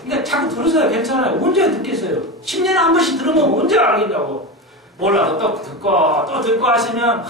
그러니까 자꾸 들으세요. 괜찮아요. 언제 듣겠어요? 10년에 한 번씩 들으면 언제 알겠냐고. 몰라도 또 듣고 하시면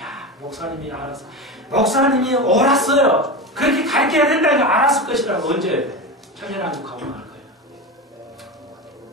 야, 목사님이 알았어. 목사님이 옳았어요. 그렇게 가르쳐야 된다니까 알았을 것이라고. 언제 천년왕국 가보면 알 거예요.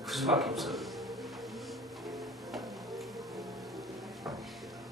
그 수밖에 없어요.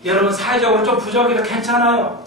여러분 사회적으로 좀 부족해도 괜찮아요.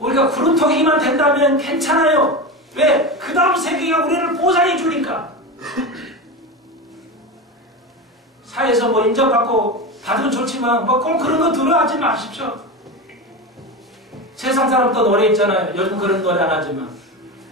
우리가 구름터기만 된다면 괜찮아요. 왜? 그 다음 세계가 우리를 보상해 주니까. 사회에서 뭐 인정받고 받으면 좋지만 뭐 꼭 그런 거 두려워하지 마십시오. 세상 사람도 노래 있잖아요. 요즘 그런 노래 안 하지만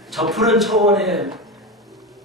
저 푸른 초원에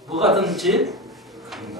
뭐 같은 집?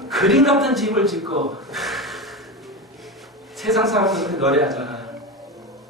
그림 같은 집을 짓고 세상 사람들 그렇게 노래하잖아요.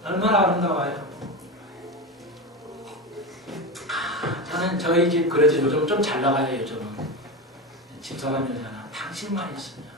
얼마나 아름다워요. 저는 저희 집 그러지 요즘 좀 잘 나가요. 요즘은 집사람 여자나 당신만 있으면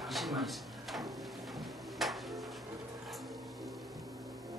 당신만 있으면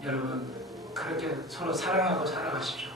여러분 그렇게 서로 사랑하고 살아가십시오.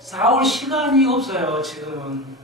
싸울 시간이 없어요. 지금은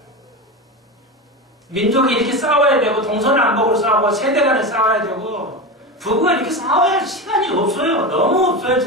민족이 이렇게 싸워야 되고 동서남북으로 싸우고 세대 간에 싸워야 되고 부부가 이렇게 싸워야 할 시간이 없어요. 너무 없어요.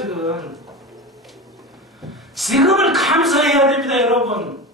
지금을 감사해야 됩니다. 여러분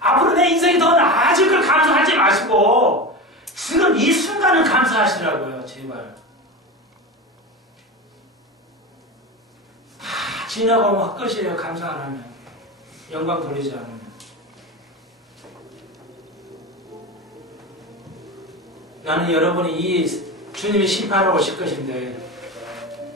앞으로 내 인생이 더 나아질 걸 감사하지 마시고 지금 이 순간을 감사하시라고요. 제발. 다 지나가면 헛것이에요. 감사 안 하면. 영광 돌리지 않으면. 나는 여러분이 이 주님이 심판하러 오실 것인데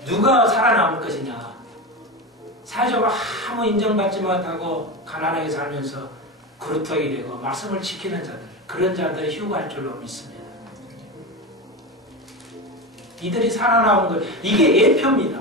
누가 살아남을 것이냐. 사회적으로 아무 인정받지 못하고 가난하게 살면서 그루터기 되고 말씀을 지키는 자들, 그런 자들이 휴가할 줄로 믿습니다. 이들이 살아남은 것, 이게 예표입니다.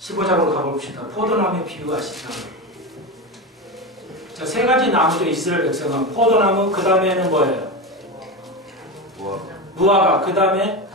(15장으로) 가봅시다. 포도나무의 비유하시죠. 자, 세 가지 나무죠. 이스라엘 백성은 포도나무, 그 다음에는 뭐예요? 무화과, 그 다음에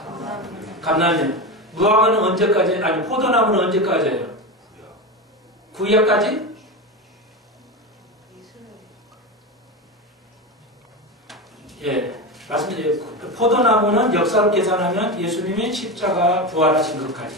감람나무. 무화과는 언제까지? 아니 포도나무는 언제까지예요? 구약까지? 예, 맞습니다. 포도나무는 역사로 계산하면 예수님이 십자가 부활하신 것까지.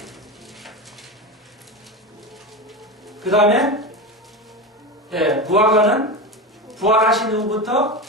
그 다음에 예, 무화과는 부활하신 후부터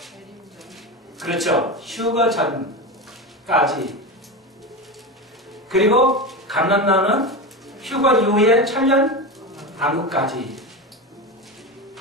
그렇죠. 휴거 전까지. 그리고 감람나무는 휴거 이후에 천년 안구까지.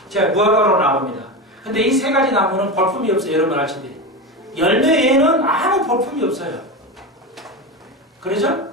제가 무화과로 나옵니다. 근데 이 세 가지 나무는 볼품이 없어요. 여러분 아시듯이. 열매 외에는 아무 볼품이 없어요. 그러죠?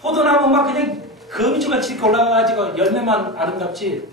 포도나무 막 그냥 거미줄같이 올라가가지고 열매만 아름답지,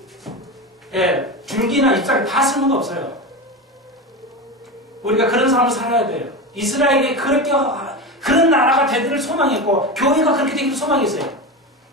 예, 줄기나 잎사귀 다 쓸모가 없어요. 우리가 그런 삶을 살아야 돼요. 이스라엘이 그렇게 그런 나라가 되기를 소망했고 교회가 그렇게 되기를 소망했어요.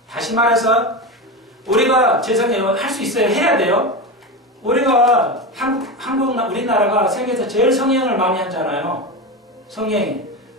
다시 말해서 우리가 죄송해요. 할 수 있어요. 해야 돼요. 우리가 우리나라가 세계에서 제일 성형을 많이 하잖아요.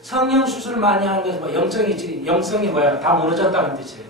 성형 수술을 많이 하는 것은 뭐 영성이 뭐야? 다 무너졌다는 뜻이에요.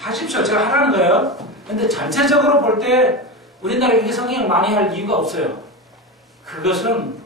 하십시오. 제가 하라는 거예요. 근데 전체적으로 볼 때 우리나라에 성형을 많이 할 이유가 없어요. 그것은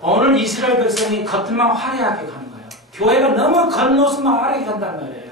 오늘 이스라엘 백성이 겉만 화려하게 가는 거예요. 교회가 너무 겉모습만 화려하게 간단 말이에요.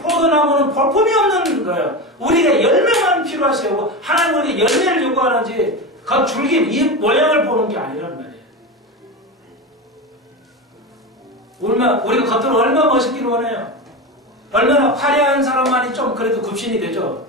포도나무는 볼품이 없는 거예요. 우리가 열매만 필요하세요. 하나님 우리가 열매를 요구하는지 겉줄기, 잎 모양을 보는 게 아니란 말이에요. 우리가 겉으로 얼마나 멋있기를 원해요. 얼마나 화려한 사람만이 좀 그래도 급신이 되죠.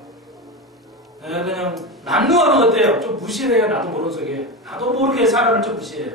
그냥 남루하면 어때요? 좀 무시해요. 나도 모르는 속에. 나도 모르게 사람을 좀 무시해요.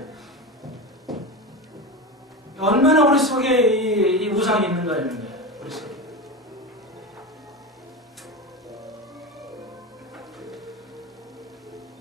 얼마나 우리 속에 이 우상이 있는가 있는 거예요. 우리 속에.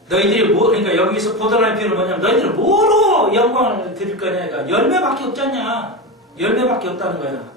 너희들이 그러니까 여기서 포도나무 비유는 뭐냐면 너희들이 뭐로 영광을 드릴 거냐. 그러니까 열매밖에 없잖냐. 열매밖에 없다는 거야.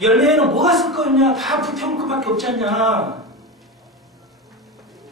열매에는 뭐가 쓸 거냐? 다 불태울 것밖에 없잖냐.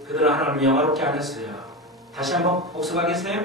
그들은 하나님을 영화롭게 안 했어요. 다시 한번 복습하겠어요?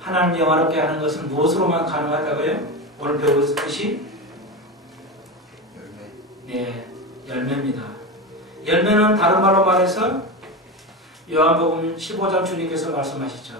하나님을 영화롭게 하는 것은 무엇으로만 가능하다고요? 오늘 배울 것이? 네, 열매입니다. 열매는 다른 말로 말해서 요한복음 15장 주님께서 말씀하시죠.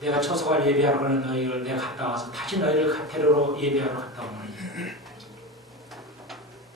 내가 초소갈 예비하러 가는 너희를 내가 갔다 와서 다시 너희를 데리러 예비하러 갔다 오느니.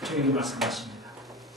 주님이 말씀하십니다.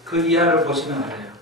그 이하를 보시면 알아요.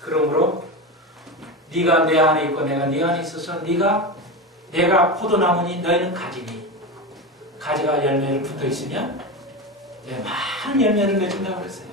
그러므로 네가 내 안에 있고 내가 네 안에 있어서 내가 포도나무니 너희는 가지니 가지가 열매를 붙어 있으면 많은 열매를 맺는다고 그랬어요.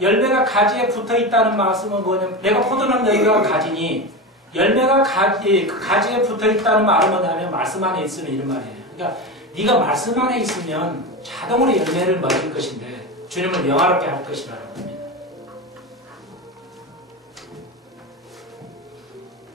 열매가 가지에 붙어 있다는 말씀은 뭐냐면 내가 포도나무 너희가 가지니 열매가 가지에 붙어 있다는 말은 뭐냐면 말씀 안에 있으면 이런 말이에요. 그러니까 네가 말씀 안에 있으면 자동으로 열매를 맺을 것인데 주님을 영화롭게 할 것이라는 겁니다.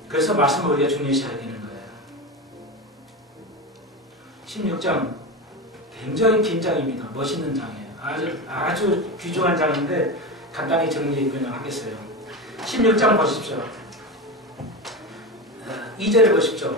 그래서 말씀을 우리가 중요시해야 되는 거예요. 16장 굉장히 긴 장입니다. 멋있는 장이에요. 아주 귀중한 장인데 간단히 정리 그냥 하겠어요. 16장 보십시오. 2절에 보십시오.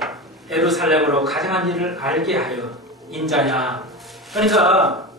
예루살렘으로 가증한 일을 알게 하여 인자야. 그러니까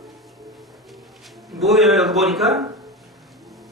뭐예요? 여기 보니까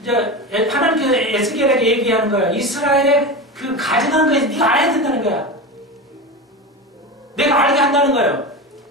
이제 하나님께서 에스겔에게 얘기하는 거야. 이스라엘의 그 가증한 거에서 네가 알아야 된다는 거야. 내가 알게 한다는 거예요.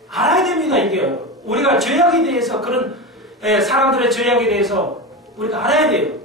알아야 됩니다. 이게 우리가 죄악에 대해서 그런 사람들의 죄악에 대해서 우리가 알아야 돼요.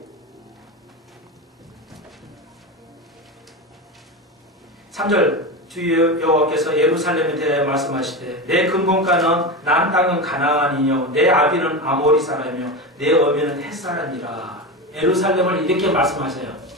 3절 주 여호와께서 예루살렘에 대하여 말씀하시되 내 근본가는 난 땅은 가나안이뇨 내 아비는 아모리 사람이며 내 어미는 헷 사람이라. 예루살렘을 이렇게 말씀하세요.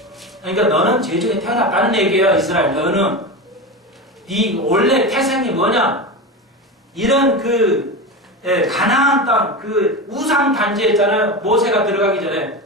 그러니까 너는 죄 중에 태어났다는 얘기예요. 이스라엘 너는 네 원래 태생이 뭐냐? 이런 가나안 땅 그 우상 단지에 있잖아요. 모세가 들어가기 전에.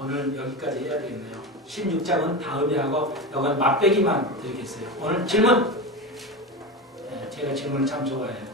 오늘 여기까지 해야 되겠네요. 16장은 다음에 하고 이건 맛배기만 드리겠어요. 오늘 질문. 제가 질문을 참 좋아해요.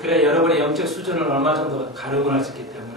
그래 여러분의 영적 수준을 얼마 정도 가늠을 할 수 있기 때문에.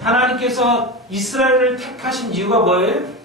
하나님께서 이스라엘을 택하신 이유가 뭐예요?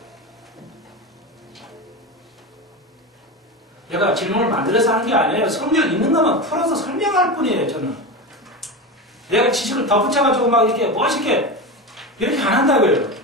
내가 질문을 만들어서 하는 게 아니에요. 성경 있는 것만 풀어서 설명할 뿐이에요. 저는 내가 지식을 덧붙여가지고 막 이렇게 멋있게 이렇게 안 한다고요.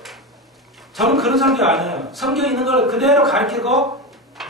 저는 그런 사람들이 아니에요. 성경에 있는 걸 그대로 가르치고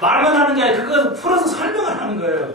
말만 하는 게 아니라 그건 풀어서 설명을 하는 거예요.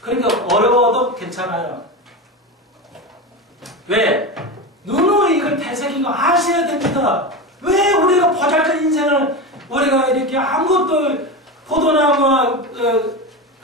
그러니까 어려워도 괜찮아요. 왜? 눈으로 이걸 되새긴 거 아셔야 됩니다. 왜 우리가 보잘것 인생을 우리가 이렇게 아무것도 포도나무와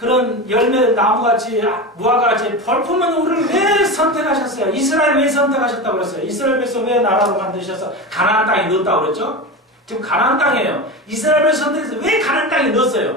그런 열매 나무같이 무화과같이 벌품은 우리를 왜 선택하셨어요? 이스라엘 왜 선택하셨다고 그랬어요? 이스라엘 백성 왜 나라로 만드셔서 가나안 땅에 넣었다고 그랬죠? 지금 가나안 땅이에요. 이스라엘을 선택해서 왜 가나안 땅에 넣었어요?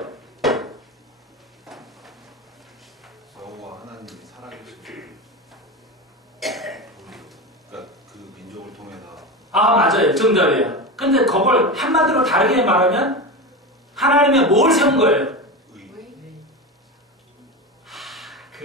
여호와 하나님이 살아계시고 그러니까 그 민족을 통해서 아 맞아요. 정답이에요. 근데 그걸 한마디로 다르게 말하면 하나님이 뭘 세운 거예요?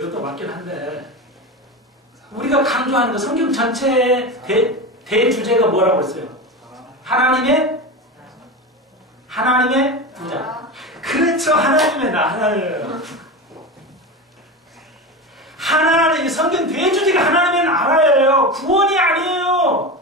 그것도 맞긴 한데 우리가 강조하는 거 성경 전체의 대주제가 뭐라고 했어요? 하나님의 부자. 그렇죠. 하나님의 나라예요. 하나님 성경 대주제가 하나님의 나라예요. 구원이 아니에요.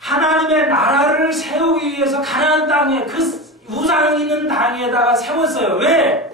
하나님의 나라를 세우기 위해서 가나안 땅에 그 우상 있는 땅에다가 세웠어요. 왜?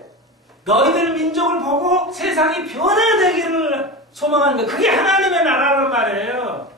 너희들 민족을 보고 세상이 변화되기를 소망하는 거. 그게 하나님의 나라란 말이에요.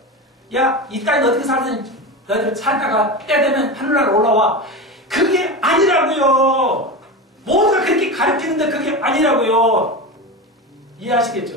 야, 이 땅에 어떻게 살든 너희들 살다가 때 되면 하늘나라 올라와. 그게 아니라고요. 모두가 그렇게 가르치는데 그게 아니라고요. 이해하시겠죠?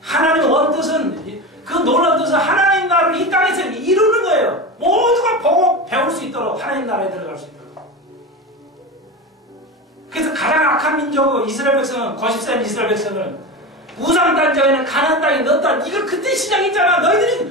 하나님의 원뜻은 그 놀라운 뜻은 하나님 나라를 이 땅에서 이루는 거예요. 모두가 보고 배울 수 있도록 하나님 나라에 들어갈 수 있도록. 그래서 가장 악한 민족 이스라엘 백성은 거십세인 이스라엘 백성을 우상 단장에는 가나안 땅에 넣었다. 이거 그때 시작했잖아. 너희들이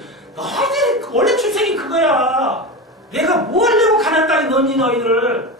원래 출생이 그거야. 내가 뭐 하려고 가나안 땅에 넣니 너희들을.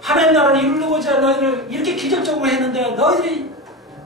하나님 나라를 이루려고자 너희를 이렇게 기적적으로 했는데 너희들이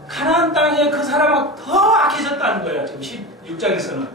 가나안 땅에 그 사람은 더 악해졌다는 거예요. 지금 16장에서는.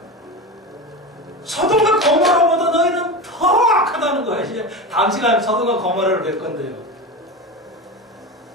소돔과 고모라보다 너희는 더 악하다는 거예요. 이제 다음 시간에 소돔과 고모라를 뵐 건데요.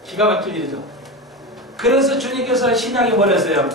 기가 막힌 일이죠. 그래서 주님께서 신약에 뭐랬어요?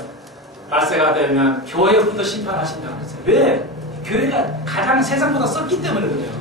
말세가 되면 교회부터 심판하신다고 그랬어요. 왜? 교회가 가장 세상보다 썩기 때문에 그래요.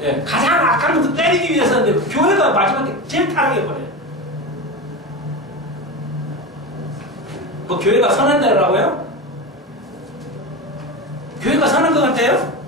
예, 가장 악한 것도 때리기 위해서인데 교회가 마지막에 제일 타락해버려요. 뭐 교회가 선한 데라고요? 교회가 선한 것 같아요?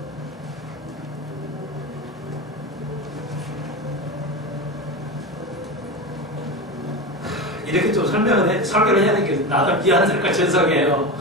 이렇게 좀 설교를 해야 되겠어요. 나도 미안스럽고 죄송해요.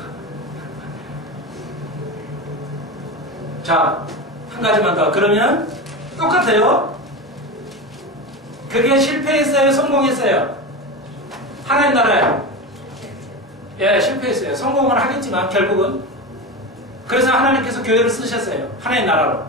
자, 한 가지만 더. 그러면 똑같아요. 그게 실패했어요? 성공했어요? 하나님 나라예요. 예, 실패했어요. 성공은 하겠지만 결국은. 그래서 하나님께서 교회를 쓰셨어요. 하나님 나라로.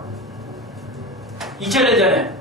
2000년 전에.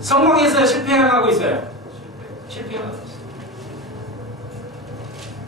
성공했어요? 실패하고 있어요? 실패하고 있어요.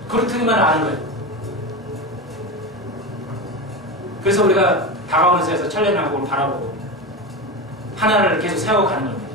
그렇다기만 아는 거예요. 그래서 우리가 다가오는 세에서 천년왕국을 바라보고 하나를 계속 세워가는 겁니다.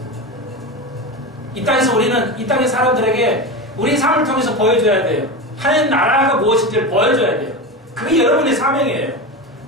이 땅에서 우리는 이 땅의 사람들에게 우리 삶을 통해서 보여줘야 돼요. 하나님 나라가 무엇인지를 보여줘야 돼요. 그게 여러분의 사명이에요.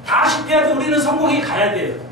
다 실패해도 우리는 성공해 가야 돼요.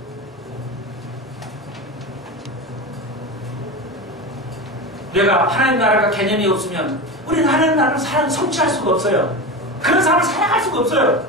내가 하나님 나라가 개념이 없으면 우리는 하나님 나라를 성취할 수가 없어요. 그런 삶을 살아갈 수가 없어요.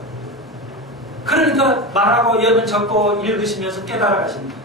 그러니까 말하고 여러분 적고 읽으시면서 깨달아가십니다.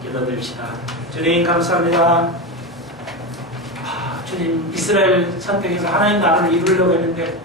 기도드립시다. 주님 감사합니다. 주님 이스라엘 선택해서 하나님 나라를 이루려고 했는데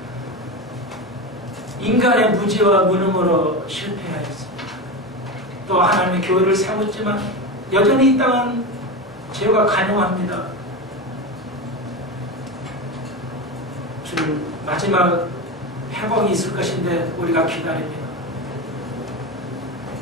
인간의 무지와 무능으로 실패하였습니다. 또 하나님의 교회를 세웠지만 여전히 이 땅은 죄가 간용합니다. 주님 마지막 회복이 있을 것인데 우리가 기다립니다.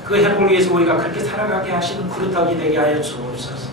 그 회복을 위해서 우리가 그렇게 살아가게 하시는 그릇하게 되게 하여 주옵소서.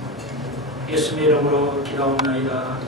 예수님의 이름으로 기도하옵나이다.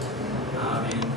아멘.